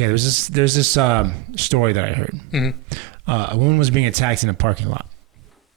Okay, there's this story that I heard. Mm-hmm. A woman was being attacked in a parking lot,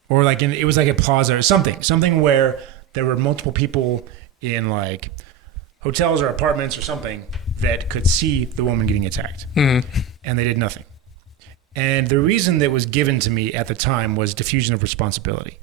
or like it was like a plaza or something where there were multiple people in like hotels or apartments or something that could see the woman getting attacked, and they did nothing. And the reason that was given to me at the time was diffusion of responsibility.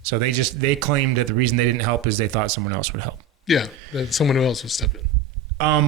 So they claimed that the reason they didn't help is they thought someone else would help. Yeah, that someone else would step in.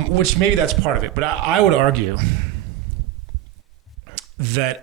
Which maybe that's part of it, but I would argue that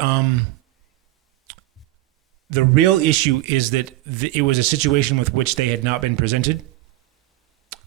the real issue is that it was a situation with which they had not been presented,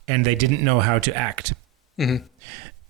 and they didn't know how to act. Mm-hmm.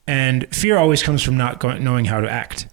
And fear always comes from not knowing how to act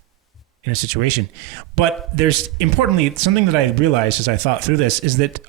in a situation. But there's, importantly, something that I realized as I thought through this is that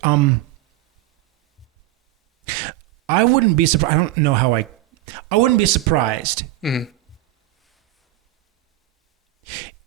I wouldn't be surprised. I don't know how I wouldn't be surprised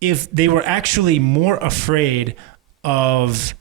if they were actually more afraid of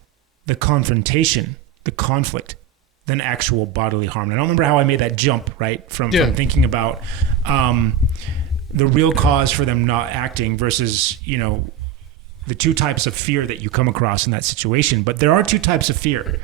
the confrontation, the conflict, than actual bodily harm. And I don't remember how I made that jump, right? From thinking about the real cause for them not acting versus, the two types of fear that you come across in that situation. But there are two types of fear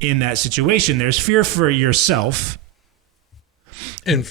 in that situation. There's fear for yourself. And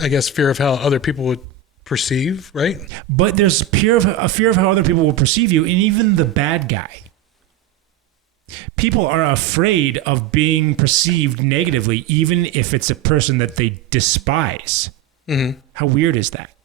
I guess fear of how other people would perceive, right? But there's a fear of how other people will perceive you, and even the bad guy. People are afraid of being perceived negatively, even if it's a person that they despise. Mm-hmm. How weird is that?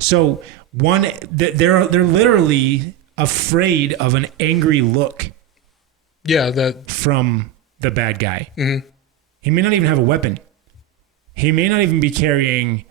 So they're literally afraid of an angry look. Yeah, from the bad guy. Mm-hmm. He may not even have a weapon. He may not even be carrying.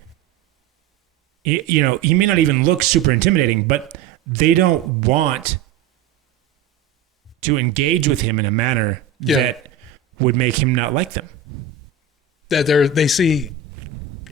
He may not even look super intimidating, but they don't want to engage with him in a manner that would make him not like them. That they see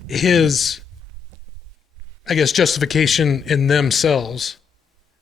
his, I guess, justification in themselves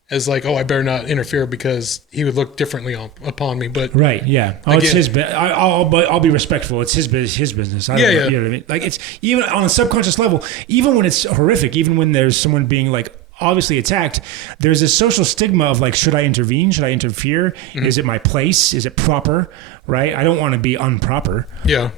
as like, oh, I better not interfere because he would look differently upon me. But right, yeah. Oh, again, it's his. I'll be respectful. It's his business. I don't know, you know what I mean? Like, it's even on a subconscious level. Even when it's horrific, even when there's someone being like obviously attacked, there's a social stigma of like, should I intervene? Should I interfere? Mm-hmm. Is it my place? Is it proper? Right? I don't want to be improper. Yeah.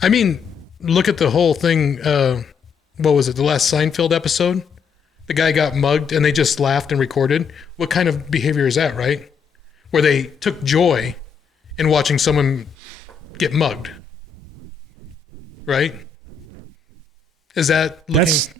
I mean, look at the whole thing. What was it? The last Seinfeld episode? The guy got mugged and they just laughed and recorded. What kind of behavior is that, right? Where they took joy in watching someone get mugged. Right? Is that looking... That's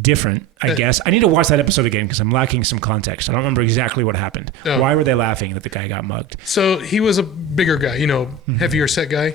different, I guess. I need to watch that episode again because I'm lacking some context. I don't remember exactly what happened. Oh. Why were they laughing that the guy got mugged? So he was a bigger guy, heavier set guy.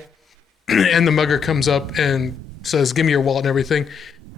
And the mugger comes up and says, give me your wallet and everything.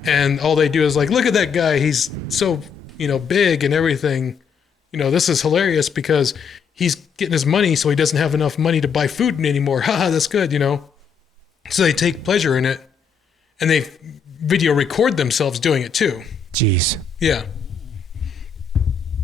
And all they do is like, look at that guy. He's so, big and everything. This is hilarious because he's getting his money, so he doesn't have enough money to buy food anymore. Haha, that's good, So they take pleasure in it. And they video record themselves doing it too. Jeez. Yeah.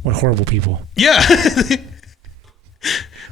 What horrible people. Yeah.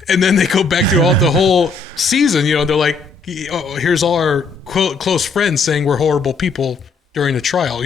And then they go back through the whole season. They're like, oh, here's all our close friends saying we're horrible people during the trial,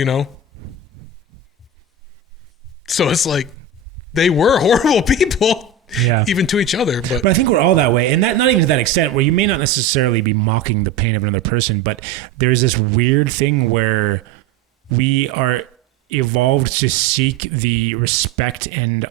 So it's like they were horrible people, even to each other. But I think we're all that way, and that not even to that extent where you may not necessarily be mocking the pain of another person, but there's this weird thing where we are evolved to seek the respect and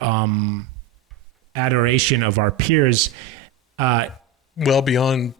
adoration of our peers. Well beyond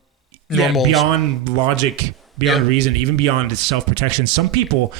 normal, beyond logic. Beyond reason, even beyond self-protection. Some people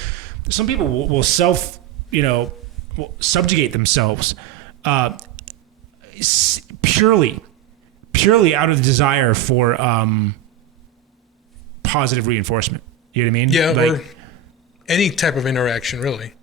will will subjugate themselves purely out of the desire for positive reinforcement. You know what I mean? Yeah, or any type of interaction, really.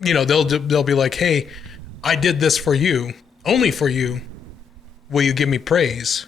They'll be like, hey, I did this for you, only for you. Will you give me praise?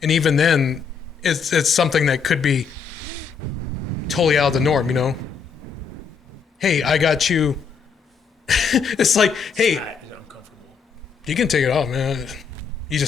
And even then, it's something that could be totally out of the norm, Hey, I got you. It's like, hey, it's uncomfortable. You can take it off, man. You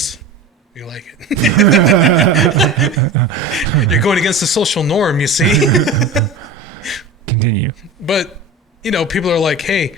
like it. You're going against the social norm, you see. Continue. Continue. But, you know, people are like, hey,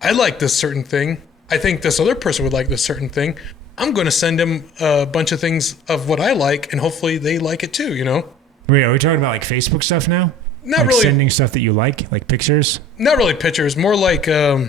I like this certain thing. I think this other person would like this certain thing. I'm going to send them a bunch of things of what I like, and hopefully they like it too, you know? Wait, are we talking about like Facebook stuff now? Not like really. Sending stuff that you like pictures? Not really pictures, more like, I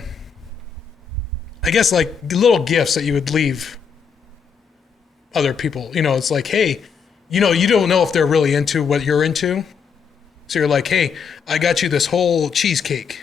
guess like little gifts that you would leave other people. You know, it's like, hey, you know, you don't know if they're really into what you're into. So you're like, hey, I got you this whole cheesecake,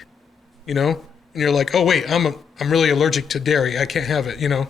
you know? And you're like, oh wait, I'm really allergic to dairy. I can't have it, you know?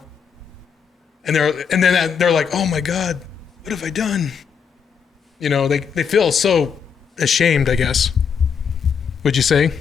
And then they're like, oh my God, what have I done? You know, they feel so ashamed, I guess. Would you say?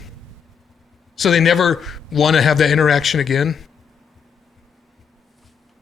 So they never want to have that interaction again?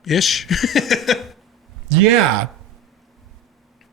Ish? Yeah.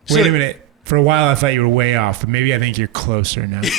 So- Wait a minute. For a while, I thought you were way off, but maybe I think you're closer now. You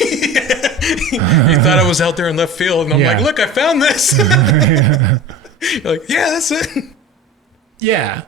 thought I was out there in left field, and I'm Yeah. like, look, I found this. You're like, yeah, that's it. Yeah.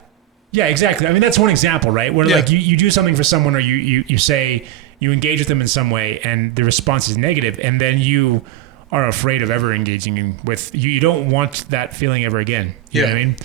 Yeah, exactly. I mean, that's one example, right? Where Yeah. like you do something for someone, or you say, you engage with them in some way, and the response is negative, and then you are afraid of ever engaging with you. You don't want that feeling ever again. You know what I mean?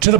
To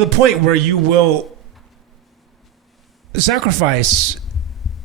the point where you will sacrifice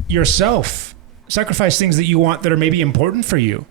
yourself, sacrifice things that you want that are maybe important for you,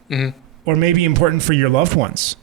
or maybe important for your loved ones,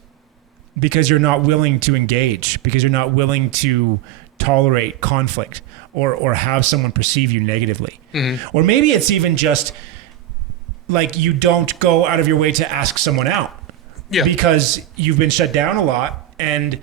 because you're not willing to engage, because you're not willing to tolerate conflict, or have someone perceive you negatively. Or maybe it's even just like you don't go out of your way to ask someone out because you've been shut down a lot, and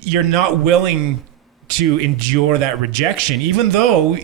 you're not willing to endure that rejection, even though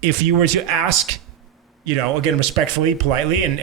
if you were to ask, you know, again, respectfully, politely, and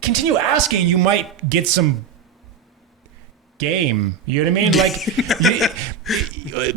continue asking, you might get some game. You know what I mean?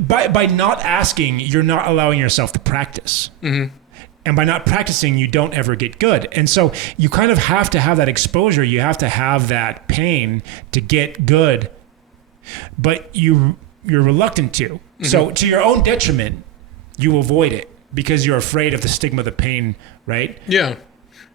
Like, by not asking, you're not allowing yourself to practice. And by not practicing, you don't ever get good. And so you kind of have to have that exposure. You have to have that pain to get good. But you're reluctant to. So to your own detriment, you avoid it because you're afraid of the stigma of the pain, right? Yeah.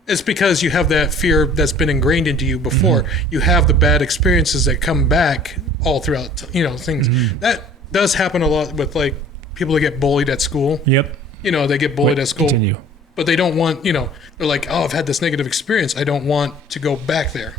It's because you have that fear that's been ingrained into you before. You have the bad experiences that come back all throughout, you know, things. That does happen a lot with like people that get bullied at school. Yep. You know, they get bullied at school. Continue. But they don't want, you know, they're like, oh, I've had this negative experience. I don't want to go back there.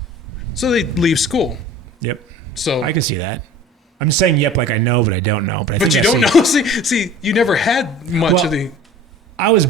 So they leave school. Yep. So I can see that. I'm just saying yep like I know, but I don't know. But you don't know. See, you never had much of the... I was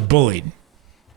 bullied,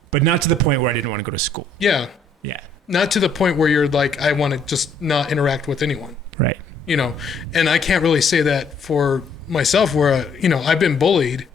but not to the point where I didn't want to go to school. Yeah. Yeah. Not to the point where you're like, I want to just not interact with anyone. Right. You know, and I can't really say that for myself where, you know, I've been bullied,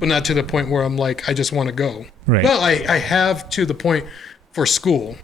but not to the point where I'm like, I just want to go. Right. Well, I have to the point for school,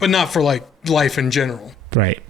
but not for like life in general. Right.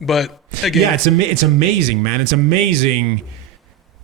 But again, Yeah, it's amazing, man. It's amazing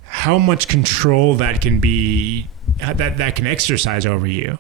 how much control that can be, that can exercise over you.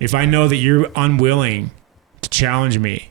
If I know that you're unwilling to challenge me,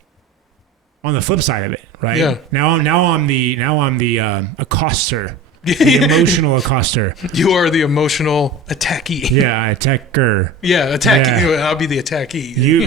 on the flip side of it, right? Yeah. Now I'm the accoster, the emotional accoster. you are the emotional attackee. Yeah, attacker. Yeah, attackee. Yeah. I'll be the attackee. You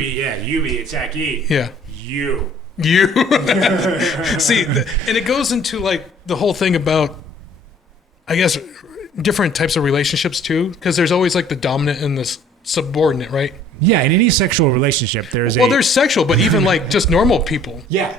be attackee. Yeah. You. See, and it goes into like the whole thing about, I guess, different types of relationships too, because there's always like the dominant and the subordinate, right? Yeah, in any sexual relationship, there's there's sexual, but even like just normal people. Yeah.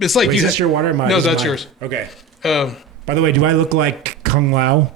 It's like Wait, is this your water? No, that's yours. Okay. Um, By the way, do I look like Kung Lao?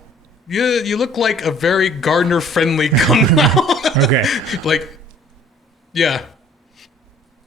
you look like a very gardener friendly Kung Lao. Okay. Like, yeah.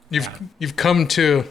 You've come to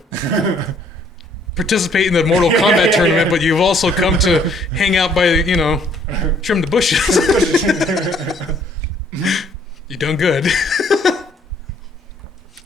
participate in the Mortal Kombat tournament, but you've also come to hang out by, you know, trim the bushes. You done good.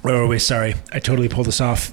Where were we? Sorry, I totally pulled this off.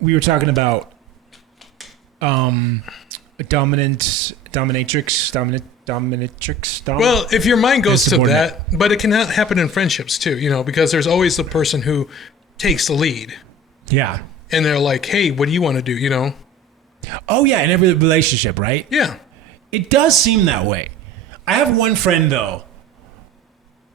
We were talking about dominatrix. Well, if your mind goes to subordinate. that, but it can happen in friendships too, you know, because there's always the person who takes the lead. Yeah. And they're like, hey, what do you want to do, you know? Oh yeah, in every relationship, right? Yeah. It does seem that way. I have one friend though.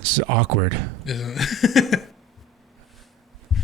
This is awkward.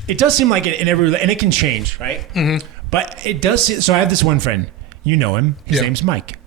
It does seem like in every, and it can change, right? Mm-hmm. But it does. So I have this one friend. You know him. His name's Mike.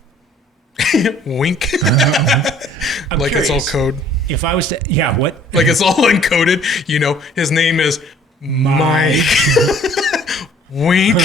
Wink. I'm like curious, it's all code. If I was to, yeah, what? Like it's all encoded. You know, his name is Mike. Wink.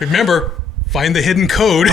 Remember, find the hidden code.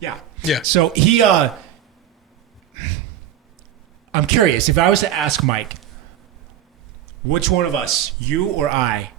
Yeah. Yeah. So I'm curious, if I was to ask Mike, which one of us, you or I,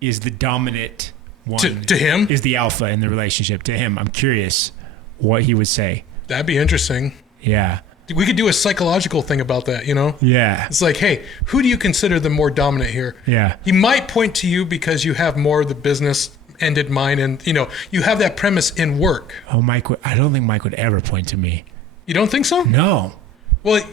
is the dominant one? To him? Is the alpha in the relationship to him? I'm curious what he would say. That'd be interesting. Yeah. We could do a psychological thing about that, you know? Yeah. It's like, hey, who do you consider the more dominant here? Yeah. He might point to you because you have more of the business end in mind, and, you know, you have that premise in work. Oh, I don't think Mike would ever point to me. You don't think so? No. Well,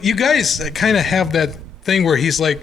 you guys kind of have that thing where he's like,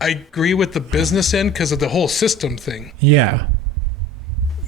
I agree with the business end because of the whole system thing. Yeah.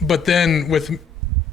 But then with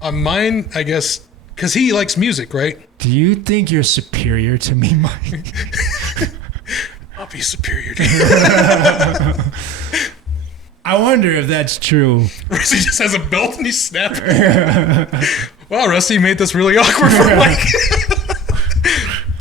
mine, I guess, because he likes music, right? Do you think you're superior to me, Mike? I'll be superior to you. I wonder if that's true. Rusty just has a belt and he's snapping. Wow, Rusty made this really awkward for Mike.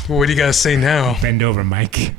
What do you guys say now? Bend over, Mike.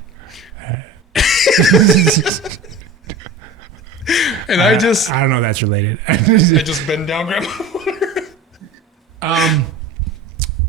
And I don't know if that's related. I just bend down, grab my water.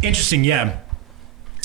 Interesting, yeah.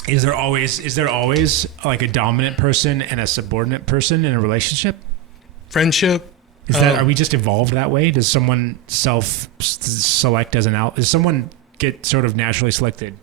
Is there always like a dominant person and a subordinate person in a relationship? Friendship. Are we just evolved that way? Does someone self-select as an out? Does someone get sort of naturally selected?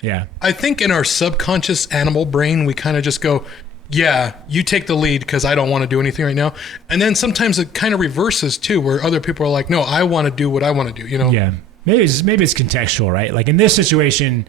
Yeah. I think in our subconscious animal brain, we kind of just go, yeah, you take the lead because I don't want to do anything right now. And then sometimes it kind of reverses too, where other people are like, no, I want to do what I want to do, you know? Yeah. Maybe it's contextual, right? Like in this situation,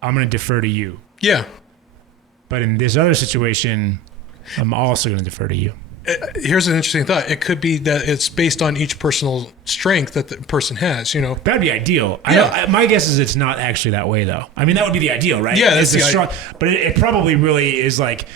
I'm going to defer to you. Yeah. But in this other situation, I'm also going to defer to you. Here's an interesting thought. It could be that it's based on each personal strength that the person has, you know? That'd be ideal. Yeah. My guess is it's not actually that way, though. I mean, that would be the ideal, right? Yeah, that's but it probably really is like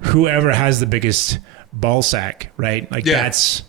whoever has the biggest ball sack, right? Like that's...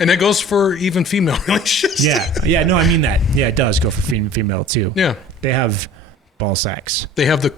And that goes for even female relationships. Yeah. No, I mean that. Yeah, it does go for female, too. Yeah. They have ball sacks. They have the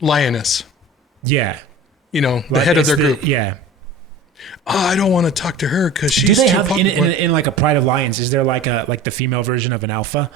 lioness. Yeah. You know, the head of their group. Yeah. Oh, I don't want to talk to her because she's too too have popular. in like a Pride of Lions? Is there like the female version of an alpha?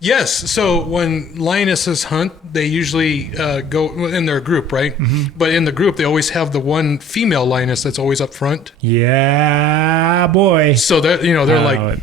Yes. So when lionesses hunt, they usually go in their group, right? Mm-hmm. But in the group, they always have the one female lioness that's always up front. Yeah, boy. So that they're like,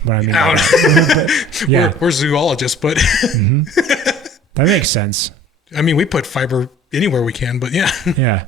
yeah, we're zoologists, but that makes sense. I mean, we put fiber anywhere we can, but yeah. Yeah.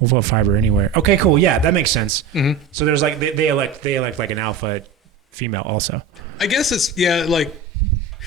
We'll put fiber anywhere. Okay, cool. Yeah, that makes sense. Mm-hmm. So there's like they elect like an alpha female also. I guess it's like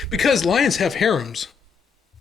because lions have harems.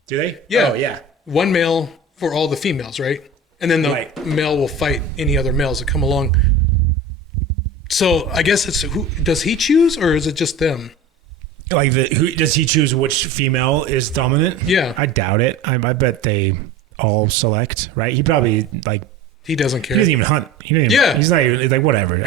Do they? Yeah. Oh, yeah. One male for all the females, right? And then the male will fight any other males that come along. So I guess it's who does he choose or is it just them? Like who does he choose which female is dominant? Yeah. I doubt it. I bet they all select, right? He probably he doesn't care. He doesn't even hunt. He's not even like whatever.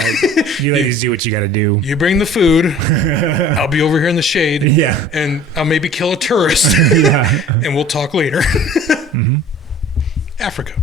You ladies do what you got to do. You bring the food. I'll be over here in the shade. Yeah. And I'll maybe kill a tourist. Yeah. And we'll talk later. Mm-hmm. Africa.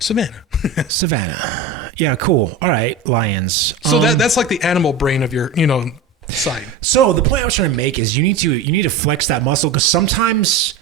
Savannah. Yeah, cool. All right, lions. So that's like the animal brain of your, side. So the point I was trying to make is you need to flex that muscle because sometimes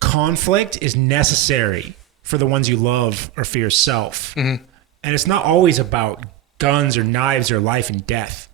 conflict is necessary for the ones you love or for yourself. Mm-hmm. And it's not always about guns or knives or life and death.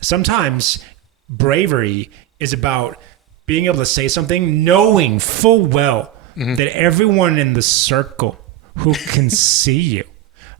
Sometimes bravery is about being able to say something knowing full well that everyone in the circle who can see you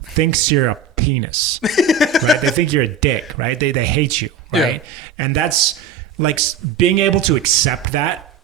thinks you're a penis, right? They think you're a dick, right? They hate you, right? Yeah. And that's like being able to accept that.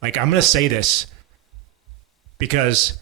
Like, I'm going to say this because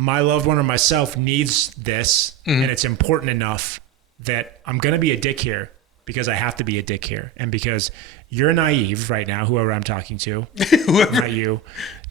my loved one or myself needs this and it's important enough that I'm going to be a dick here because I have to be a dick here. And because you're naive right now, whoever I'm talking to, not you,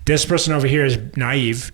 this person over here is naive.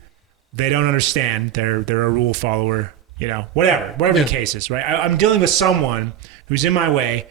They don't understand. They're a rule follower, you know, whatever the case is, right? I'm dealing with someone who's in my way.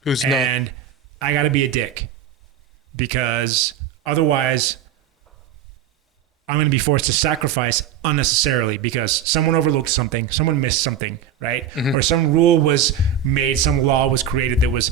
Who's and not. I got to be a dick because otherwise I'm going to be forced to sacrifice unnecessarily because someone overlooked something, someone missed something, right? Or some rule was made, some law was created that was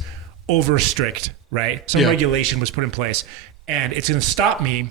over strict, right? Some regulation was put in place, and it's going to stop me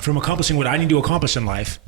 from accomplishing what I need to accomplish in life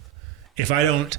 if I don't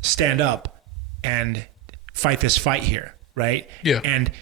stand up and fight this fight here, right? Yeah. And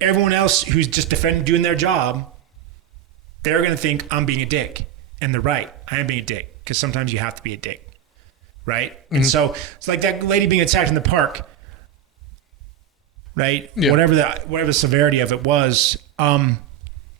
everyone else who's just doing their job, they're going to think I'm being a dick, and they're right. I am being a dick. Because sometimes you have to be a dick, right? And so it's like that lady being attacked in the park, right? Yeah. Whatever the severity of it was,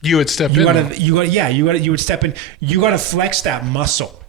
you would step in. You would step in. You got to flex that muscle.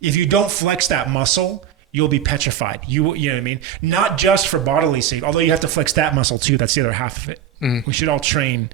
If you don't flex that muscle, you'll be petrified. You know what I mean? Not just for bodily sake, although you have to flex that muscle too. That's the other half of it. We should all train.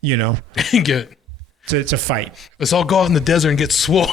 You know, to fight. Let's all go out in the desert and get swole.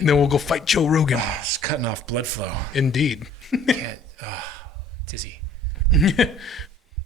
And then we'll go fight Joe Rogan. It's cutting off blood flow. Indeed. Can't. Dizzy.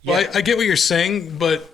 Well, I get what you're saying, but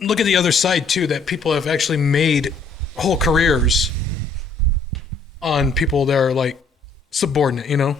look at the other side too, that people have actually made whole careers on people that are like subordinate, you know?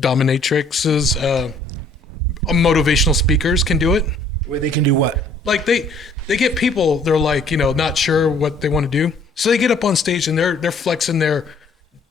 Dominatrixes, motivational speakers can do it. Wait, they can do what? Like they get people, they're like, you know, not sure what they want to do. So they get up on stage and they're flexing their,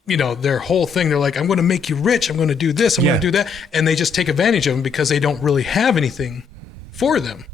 you know, their whole thing. They're like, I'm going to make you rich. I'm going to do this. I'm going to do that. And they just take advantage of them because they don't really have anything for them.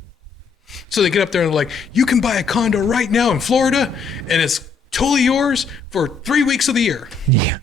So they get up there and like, you can buy a condo right now in Florida and it's totally yours for 3 weeks of the year. Yeah.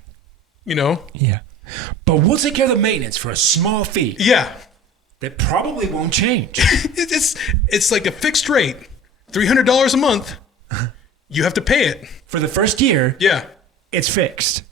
You know? Yeah. But we'll take care of the maintenance for a small fee. Yeah. That probably won't change. It's like a fixed rate, $300 a month. You have to pay it For the first year, Yeah, it's fixed.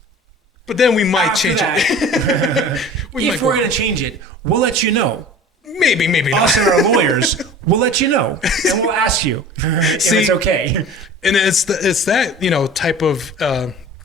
but then we might After change that, it. if we're going to change it, we'll let you know. Maybe not. Us and our lawyers, we'll let you know. And we'll ask you if See, it's okay. And it's that, you know, type of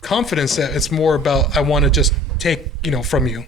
confidence that it's more about I want to just take, you know, from you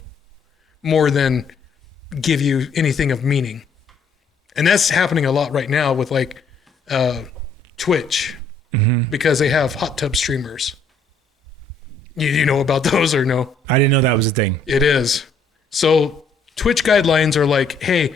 more than give you anything of meaning. And that's happening a lot right now with like Twitch because they have hot tub streamers. You know about those or no? I didn't know that was a thing. It is. So Twitch guidelines are like, hey,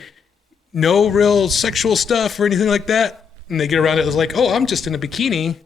no real sexual stuff or anything like that. And they get around it as like, oh, I'm just in a bikini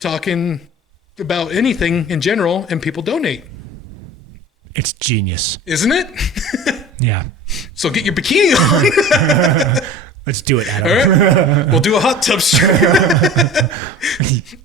talking about anything in general and people donate. It's genius. Isn't it? Yeah. So get your bikini on. Let's do it, Adam. All right. We'll do a hot tub stream.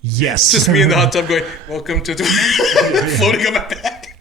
Yes. Just me in the hot tub going, welcome to floating on my back.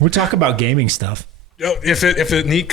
We'll talk about gaming stuff. If it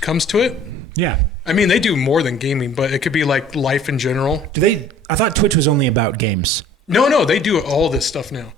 comes to it. Yeah. I mean, they do more than gaming, but it could be like life in general. Do they? I thought Twitch was only about games. No, they do all this stuff now.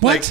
What? Like,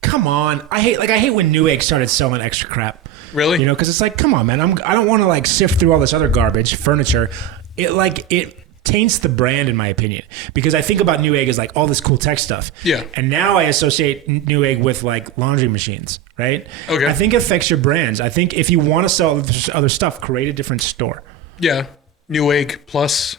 come on. I hate when Newegg started selling extra crap. Really? You know, because it's like, come on, man. I don't want to like sift through all this other garbage, furniture. It taints the brand, in my opinion, because I think about Newegg as like all this cool tech stuff. Yeah. And now I associate Newegg with like laundry machines, right? Okay. I think it affects your brands. I think if you want to sell other stuff, create a different store. Yeah. Newegg Plus.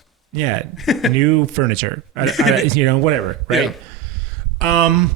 Yeah. New furniture. You know, whatever, right? Yeah.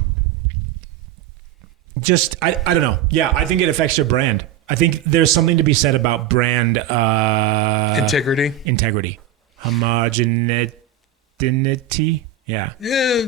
Just, I don't know. Yeah, I think it affects your brand. I think there's something to be said about brand Integrity. Homogeneity. Yeah.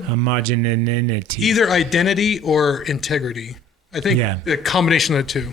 Homogeneity. Either identity or integrity. I think a combination of the two.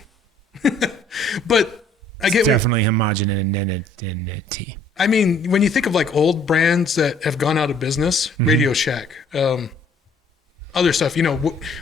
But I get definitely homogeneity. I mean, when you think of like old brands that have gone out of business, Radio Shack, other stuff, you know,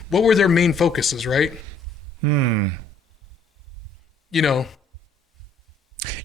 what were their main focuses, right? You know.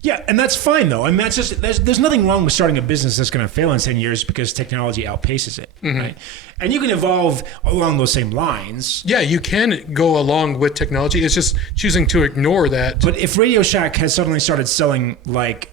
Yeah, and that's fine though. I mean, that's just there's nothing wrong with starting a business that's going to fail in 10 years because technology outpaces it, right? And you can evolve along those same lines. Yeah, you can go along with technology. It's just choosing to ignore that. But if Radio Shack had suddenly started selling like,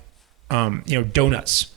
donuts,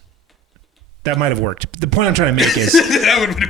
that might have worked. The point I'm trying to make is that would have been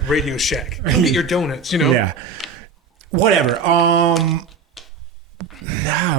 cool. Radio Shack. Come get your donuts, Yeah. Whatever.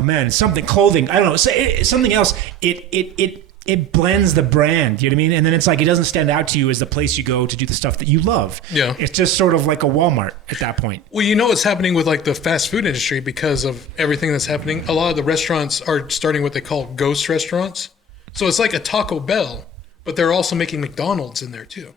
Man, something clothing. I don't know. Something else. It blends the brand. You know what I mean? And then it's like it doesn't stand out to you as the place you go to do the stuff that you love. Yeah. It's just sort of like a Walmart at that point. Well, you know what's happening with like the fast food industry because of everything that's happening. A lot of the restaurants are starting what they call ghost restaurants. So it's like a Taco Bell, but they're also making McDonald's in there too.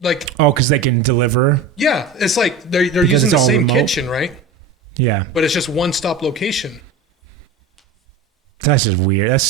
Like because they can deliver. Yeah, it's like they're using the same kitchen, right? Yeah, but it's just one stop location. That's just weird. That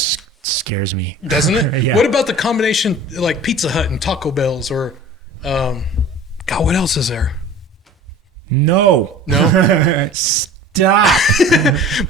scares me, doesn't it? Yeah. What about the combination like Pizza Hut and Taco Bell's, or God, what else is there? No. Stop.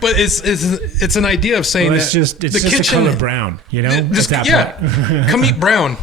But it's an idea of saying it's just the color brown, Just, come eat brown.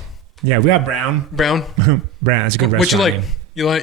Yeah, we got brown. Brown. That's a good restaurant. What you like? Name.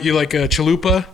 You like a chalupa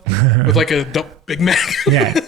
with like a Big Mac? Yeah,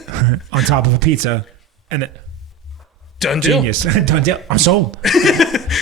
on top of a pizza, and done deal. Genius. Done deal. I'm sold.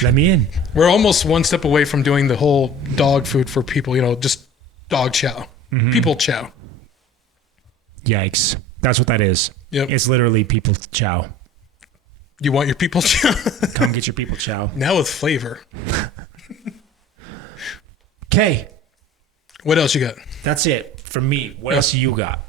Let me in. We're almost one step away from doing the whole dog food for people. Just dog chow, people chow. Yikes! That's what that is. Yep. It's literally people chow. You want your people chow? Come get your people chow. Now with flavor. Okay. What else you got? That's it for me. What else you got?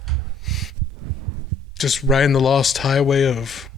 Just riding the lost highway of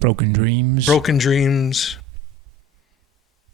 broken dreams.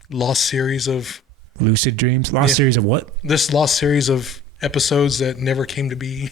Lost series of lucid dreams. Series of what? This lost series of episodes that never came to be.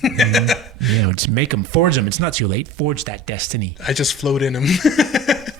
Just make them, forge them. It's not too late. Forge that destiny. I just float in them.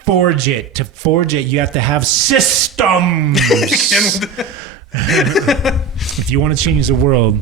Forge it. To forge it, you have to have systems. If you want to change the world,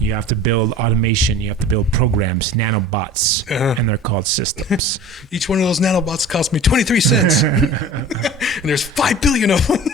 you have to build automation. You have to build programs, nanobots, and they're called systems. Each one of those nanobots cost me 23 cents. And there's 5 billion of them.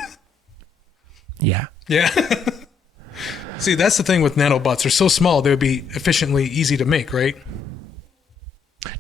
Yeah. Yeah. See, that's the thing with nanobots. They're so small, they would be efficiently easy to make, right?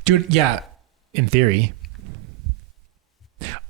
Dude, yeah, in theory.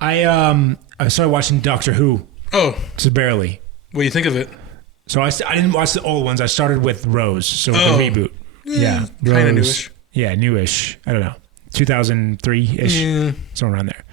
I started watching Doctor Who. Oh. Just barely. What do you think of it? So I didn't watch the old ones. I started with Rose, so the reboot. Yeah. Kind of newish. Yeah, newish. I don't know. 2003-ish. Somewhere around there.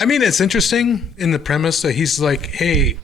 I mean, it's interesting in the premise that he's like, hey,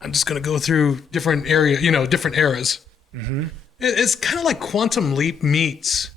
I'm just going to go through different different eras. Mm-hmm. It's kind of like Quantum Leap meets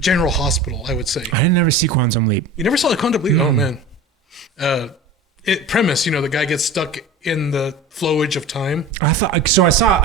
General Hospital, I would say. I didn't ever see Quantum Leap. You never saw the Quantum Leap? Oh, man. Premise, the guy gets stuck in the flowage of time. I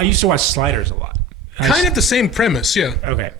used to watch Sliders a lot. Kind of the same premise, yeah. Okay.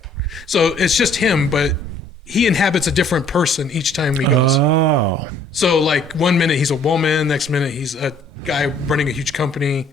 So it's just him, but he inhabits a different person each time he goes. Oh. So like 1 minute he's a woman, next minute he's a guy running a huge company,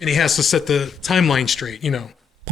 and he has to set the timeline straight,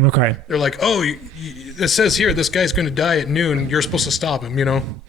Okay. They're like, oh, it says here this guy's going to die at noon. You're supposed to stop him,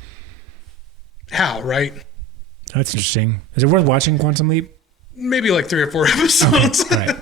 How, right? That's interesting. Is it worth watching Quantum Leap? Maybe like 3 or 4 episodes. Okay. Right.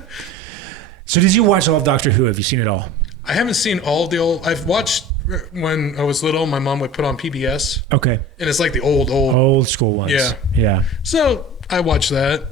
So did you watch all of Doctor Who? Have you seen it all? I haven't seen all the old. I've watched when I was little. My mom would put on PBS. Okay. And it's like the old school ones. Yeah. Yeah. So I watched that.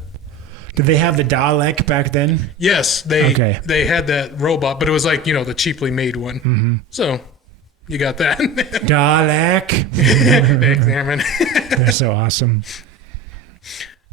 Did they have the Dalek back then? Yes, they had that robot, but it was like the cheaply made one. Mm-hmm. So you got that. Dalek. They're so awesome.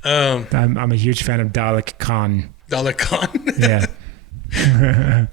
I'm a huge fan of Dalek Khan. Dalek Khan. Yeah.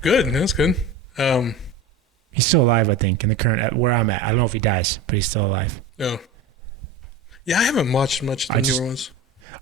Good. That's good. He's still alive, I think, in the current where I'm at. I don't know if he dies, but he's still alive. Oh. Yeah, I haven't watched much of the newer ones.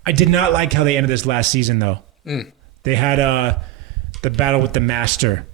I did not like how they ended this last season, though. They had the battle with the Master.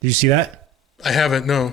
Did you see that? I haven't. No.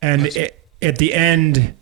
And at the end,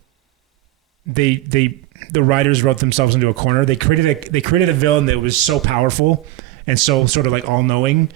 the writers wrote themselves into a corner. They created a villain that was so powerful and so sort of like all knowing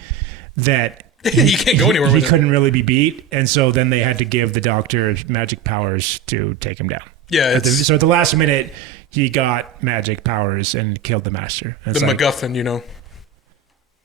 that he can't go anywhere. He couldn't really be beat, and so then they had to give the Doctor magic powers to take him down. Yeah, So at the last minute, he got magic powers and killed the master. And the it's like, MacGuffin, you know.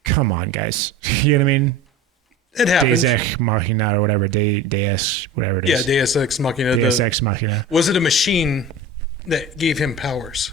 come on, guys. You know what I mean? It happens. Deus Ex Machina or whatever. Deus, whatever it Yeah, is. Deus Ex Machina. Deus Ex Machina. Was it a machine that gave him powers?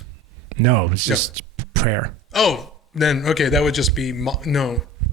No, it was just prayer. Oh, then, okay, that would just be,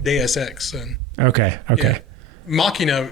Deus Ex then. Okay. Yeah. Machina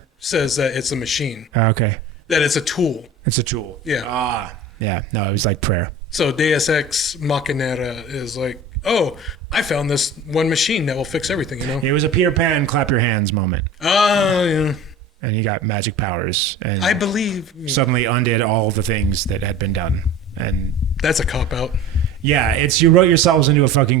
says that it's a machine. Okay. That it's a tool. It's a tool. Yeah. Yeah. No, it was like prayer. So Deus Ex Machina is like, oh, I found this one machine that will fix everything, you know? It was a Peter Pan clap your hands moment. Oh, yeah. And he got magic powers. And I believe. suddenly undid all the things that had been done. And That's a cop-out. yeah, it's you wrote yourselves into a fucking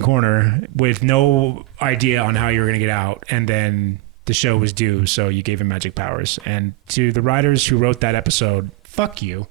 corner with no idea on how you were going to get out. And then the show was due, so you gave him magic powers. And to the writers who wrote that episode, fuck you.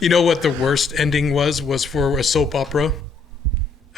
You know what the worst ending was for a soap opera?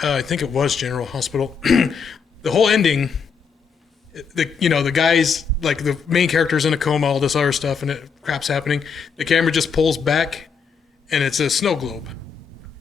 I think it was General Hospital. The whole ending, the guys, like the main character's in a coma, all this other stuff, and crap's happening. The camera just pulls back, and it's a snow globe,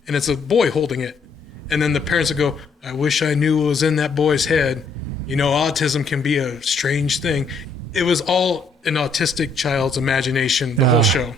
and it's a boy holding it. And then the parents will go, I wish I knew what was in that boy's head. You know, autism can be a strange thing. It was all an autistic child's imagination, the whole show.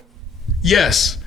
Yes.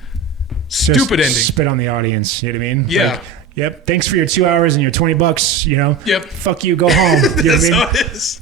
Stupid ending. Spit on the audience, you know what I mean? Yeah. Like, yep. Thanks for your 2 hours and your $20, you know? Yep. Fuck you, go home. You know That's what I mean? how it is.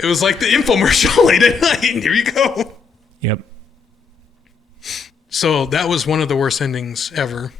It was like the infomercial late at night. Here you go. Yep. So that was one of the worst endings ever.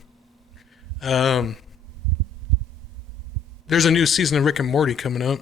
There's a new season of Rick and Morty coming up.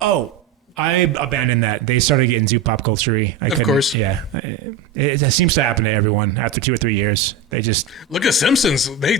Oh, I abandoned that. They started getting too pop culture-y. Of course. Yeah. It seems to happen to everyone after 2 or 3 years. They just... Look at Simpsons. They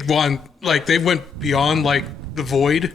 went beyond like the void,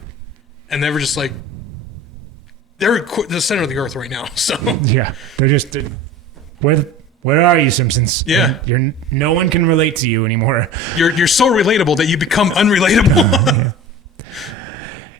and they were just like, they're the center of the earth right now. So Yeah. They're just... Where are you, Simpsons? Yeah. No one can relate to you anymore. you're so relatable that you become unrelatable.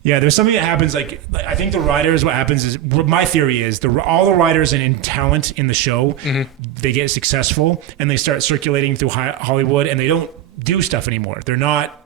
Yeah, there's something that happens. Like I think the writers, what happens is, my theory is, all the writers and in talent in the show, they get successful and they start circulating through Hollywood, and they don't do stuff anymore. They're not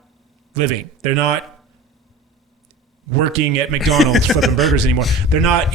living. They're not working at McDonald's flipping burgers anymore. They're not,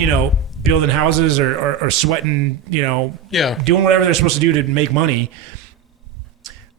building houses or sweating, doing whatever they're supposed to do to make money.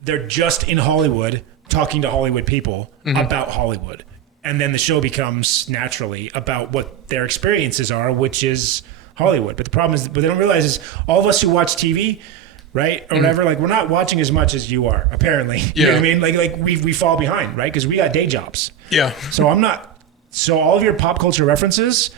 They're just in Hollywood talking to Hollywood people about Hollywood. And then the show becomes naturally about what their experiences are, which is Hollywood. But the problem is, what they don't realize is, all of us who watch TV, right, or whatever, like, we're not watching as much as you are, apparently. You know what I mean? Like we fall behind, right? Because we got day jobs. Yeah. So so all of your pop culture references,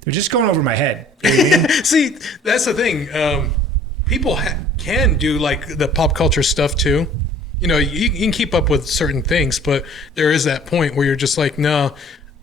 they're just going over my head. You know what I mean? See, that's the thing. People can do like the pop culture stuff too. You can keep up with certain things, but there is that point where you're just like, no,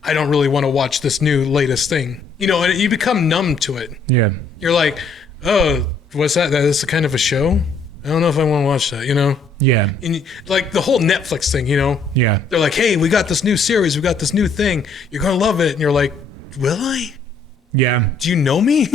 I don't really want to watch this new latest thing. And you become numb to it. Yeah. You're like, oh, what's that? That is kind of a show? I don't know if I want to watch that, Yeah. And like the whole Netflix thing, Yeah. They're like, hey, we got this new series. We got this new thing. You're going to love it. And you're like, will I? Yeah. Do you know me?